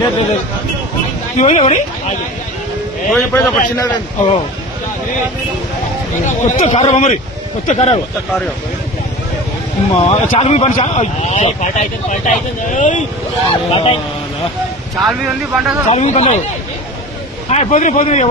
లేదు లేదు ఇవి ఎవరి కొత్త కారు మరి కొత్త కారు చాలా మంది పని చాలా మంది పని పోతున్నాయి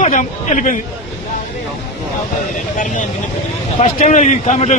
పోదాం వెళ్ళిపోయింది ఫస్ట్ టైం ఇది కామెంట్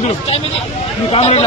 మీ కామెంట్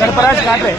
సర్పరాజ్ కాటే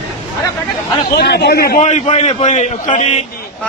పోయి ఒకటి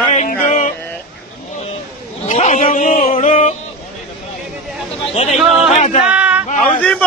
రెండు మూడు housing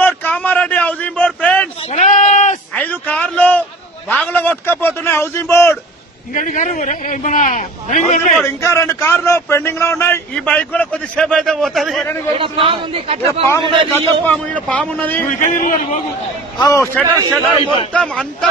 board Kamareddy housing board friends 5 కార్లు బాగులో కొట్టుకపోతున్నాయి. హౌసింగ్ బోర్డ్ ఇంకా 2 కార్లు పెండింగ్ లో ఉన్నాయి. ఈ బైక్ కూడా కొద్దిసేపు అయితే పోతుంది. పాము ఉన్నది షటర్ మొత్తం అంతా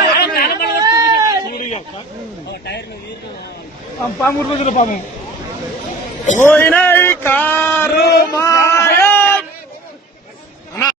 పాము రోజుల పాము పోయినాయి కార్